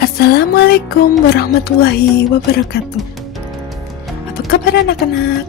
Assalamualaikum warahmatullahi wabarakatuh. Apa kabar anak-anak?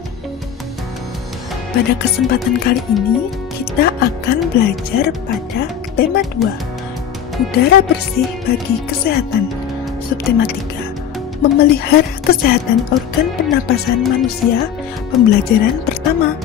Pada kesempatan kali ini kita akan belajar pada tema 2, udara bersih bagi kesehatan. Subtema 3, memelihara kesehatan organ pernapasan manusia, pembelajaran pertama.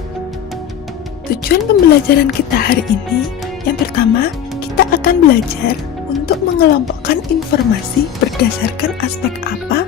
Tujuan pembelajaran kita hari ini, yang pertama, kita akan belajar untuk mengelompokkan informasi berdasarkan aspek apa,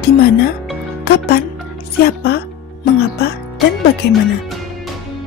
di mana, kapan, siapa, mengapa, dan bagaimana.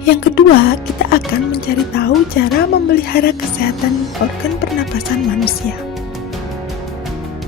Yang kedua, kita akan mencari tahu cara memelihara kesehatan organ pernapasan manusia.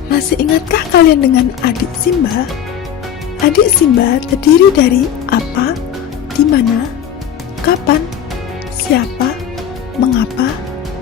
Masih ingatkah kalian dengan adik Simba? Adik Simba terdiri dari apa, di mana, kapan, siapa, mengapa,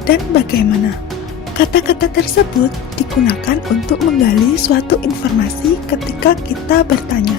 dan bagaimana. Kata-kata tersebut digunakan untuk menggali suatu informasi ketika kita bertanya.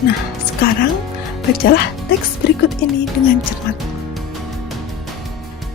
Nah, sekarang bacalah teks berikut ini dengan cermat.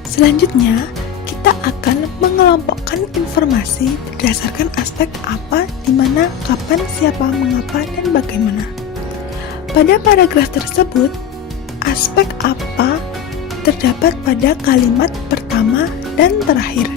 Selanjutnya, kita akan mengelompokkan informasi berdasarkan aspek apa, di mana, kapan, siapa, mengapa, dan bagaimana. Pada paragraf tersebut, aspek apa terdapat pada kalimat pertama dan terakhir.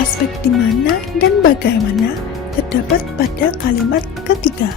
Aspek di mana dan bagaimana terdapat pada kalimat ketiga.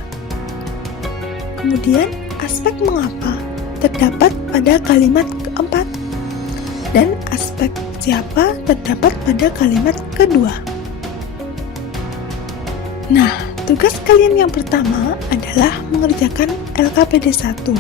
Kemudian, aspek mengapa terdapat pada kalimat keempat. Dan aspek siapa terdapat pada kalimat kedua. Nah, tugas kalian yang pertama adalah mengerjakan LKPD 1,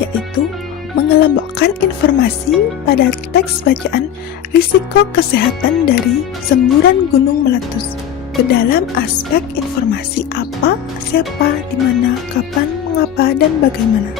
yaitu mengelompokkan informasi pada teks bacaan risiko kesehatan dari semburan gunung meletus ke dalam aspek informasi apa, siapa, di mana, kapan, mengapa, dan bagaimana.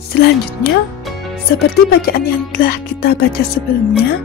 Selanjutnya, seperti bacaan yang telah kita baca sebelumnya,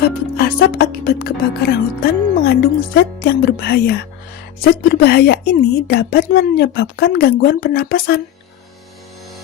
kabut asap akibat kebakaran hutan mengandung zat yang berbahaya. Zat berbahaya ini dapat menyebabkan gangguan pernapasan.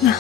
Nah,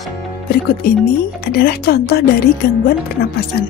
berikut ini adalah contoh dari gangguan pernapasan.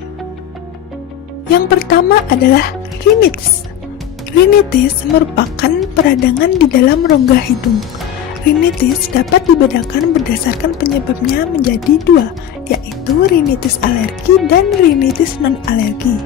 Yang pertama adalah rinitis. Rinitis merupakan peradangan di dalam rongga hidung. Rinitis dapat dibedakan berdasarkan penyebabnya menjadi dua, yaitu rinitis alergi dan rinitis non-alergi.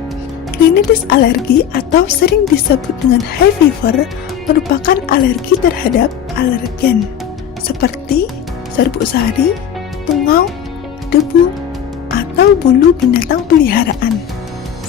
Rinitis alergi atau sering disebut dengan high fever merupakan alergi terhadap alergen, seperti serbuk sari, tungau, debu, atau bulu binatang peliharaan.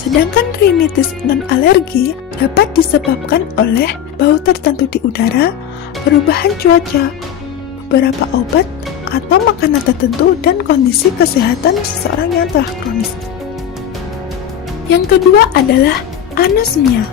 Sedangkan rinitis non-alergi dapat disebabkan oleh bau tertentu di udara, perubahan cuaca, beberapa obat, atau makanan tertentu, dan kondisi kesehatan seseorang yang telah kronis. Yang kedua adalah anosmia.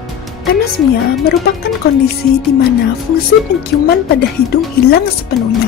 Anosmia merupakan kondisi di mana fungsi penciuman pada hidung hilang sepenuhnya.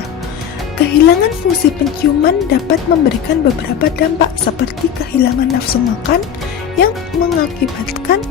Kehilangan fungsi penciuman dapat memberikan beberapa dampak seperti kehilangan nafsu makan yang mengakibatkan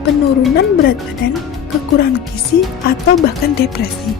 penurunan berat badan, kekurangan gizi, atau bahkan depresi.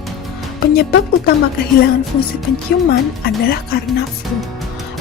Penyebab utama kehilangan fungsi penciuman adalah karena flu.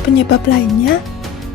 Penyebab lainnya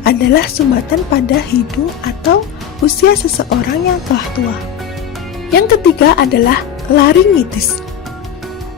adalah sumbatan pada hidung atau usia seseorang yang telah tua. Yang ketiga adalah laringitis.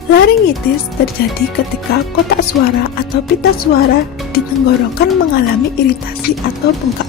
Laringitis terjadi ketika kotak suara atau pita suara di tenggorokan mengalami iritasi atau bengkak.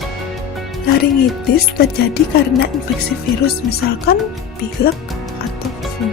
Laringitis terjadi karena infeksi virus, misalkan pilek atau flu.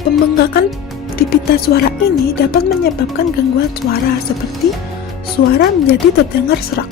Pembengkakan di pita suara ini dapat menyebabkan gangguan suara seperti suara menjadi terdengar serak.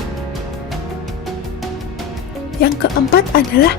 Yang keempat adalah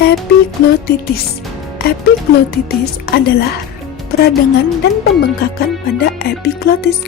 epiglotitis. Epiglotitis adalah peradangan dan pembengkakan pada epiglotis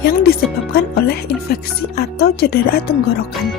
yang disebabkan oleh infeksi atau cedera tenggorokan.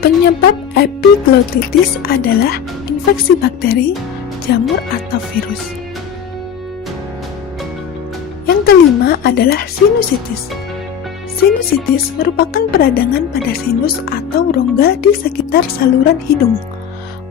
Penyebab epiglotitis adalah infeksi bakteri, jamur, atau virus. Yang kelima adalah sinusitis. Sinusitis merupakan peradangan pada sinus atau rongga di sekitar saluran hidung.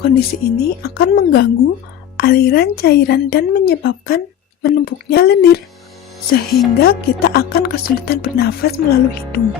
Kondisi ini akan mengganggu aliran cairan dan menyebabkan menumpuknya lendir, sehingga kita akan kesulitan bernafas melalui hidung.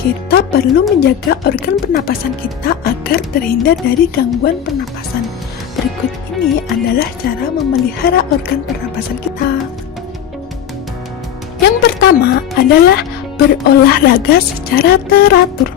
kita perlu menjaga organ pernapasan kita agar terhindar dari gangguan pernapasan. Berikut ini adalah cara memelihara organ pernapasan kita. Yang pertama adalah berolahraga secara teratur.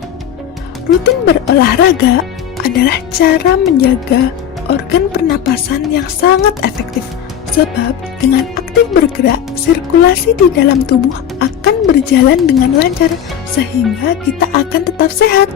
Rutin berolahraga adalah cara menjaga organ pernapasan yang sangat efektif, sebab dengan aktif bergerak, sirkulasi di dalam tubuh akan berjalan dengan lancar sehingga kita akan tetap sehat.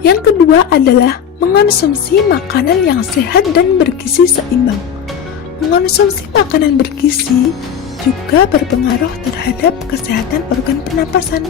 Yang kedua adalah mengonsumsi makanan yang sehat dan bergizi seimbang. Mengonsumsi makanan bergizi juga berpengaruh terhadap kesehatan organ pernapasan,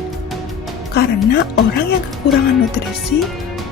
karena orang yang kekurangan nutrisi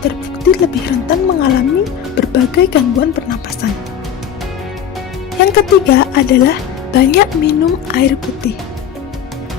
terbukti lebih rentan mengalami berbagai gangguan pernapasan. Yang ketiga adalah banyak minum air putih.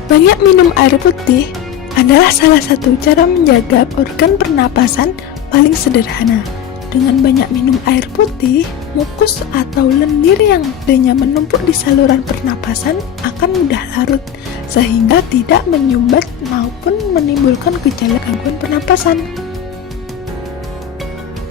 Banyak minum air putih adalah salah satu cara menjaga organ pernapasan paling sederhana. Dengan banyak minum air putih, mukus atau lendir yang tadinya menumpuk di saluran pernapasan akan mudah larut, sehingga tidak menyumbat maupun menimbulkan gejala gangguan pernapasan.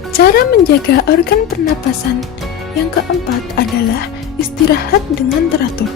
Cara menjaga organ pernapasan yang keempat adalah istirahat dengan teratur.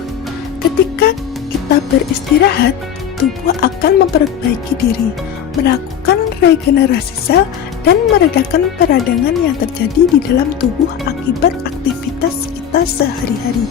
Ketika kita beristirahat, tubuh akan memperbaiki diri, melakukan regenerasi sel, dan meredakan peradangan yang terjadi di dalam tubuh akibat aktivitas kita sehari-hari.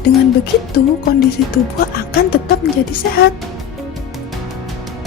Dengan begitu, kondisi tubuh akan tetap menjadi sehat.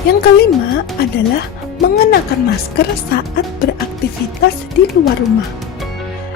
Yang kelima adalah mengenakan masker saat beraktivitas di luar rumah.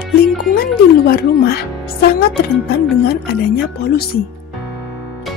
Lingkungan di luar rumah sangat rentan dengan adanya polusi.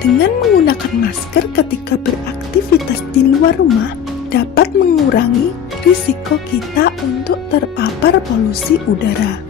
Dengan menggunakan masker ketika beraktivitas di luar rumah dapat mengurangi risiko kita untuk terpapar polusi udara.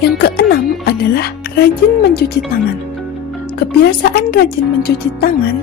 Yang keenam adalah rajin mencuci tangan. Kebiasaan rajin mencuci tangan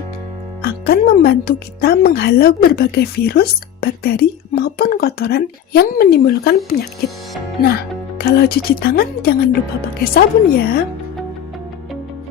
akan membantu kita menghalau berbagai virus, bakteri, maupun kotoran yang menimbulkan penyakit. Nah, kalau cuci tangan jangan lupa pakai sabun ya.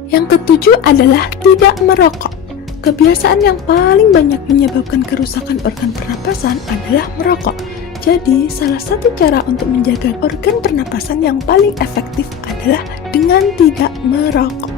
Yang ketujuh adalah tidak merokok. Kebiasaan yang paling banyak menyebabkan kerusakan organ pernapasan adalah merokok. Jadi, salah satu cara untuk menjaga organ pernapasan yang paling efektif adalah dengan tidak merokok.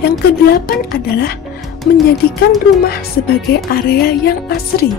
Yang kedelapan adalah menjadikan rumah sebagai area yang asri.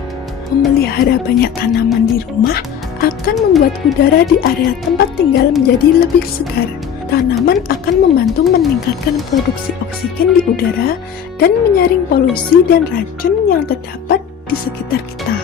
Memelihara banyak tanaman di rumah akan membuat udara di area tempat tinggal menjadi lebih segar. Tanaman akan membantu meningkatkan produksi oksigen di udara dan menyaring polusi dan racun yang terdapat di sekitar kita.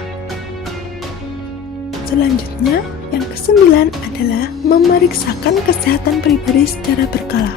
Selanjutnya, yang kesembilan adalah memeriksakan kesehatan pribadi secara berkala.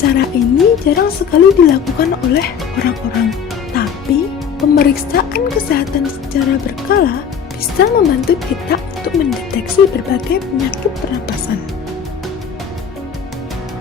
Cara ini jarang sekali dilakukan oleh orang-orang, tapi pemeriksaan kesehatan secara berkala bisa membantu kita untuk mendeteksi berbagai penyakit pernapasan.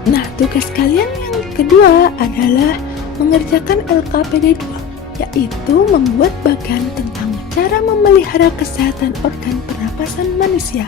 Nah, tugas kalian yang kedua adalah mengerjakan LKPD 2, yaitu membuat bagian tentang cara memelihara kesehatan organ pernapasan manusia.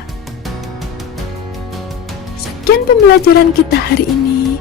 Sekian pembelajaran kita hari ini.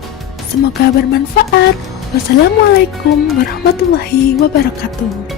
Semoga bermanfaat. Wassalamualaikum warahmatullahi wabarakatuh.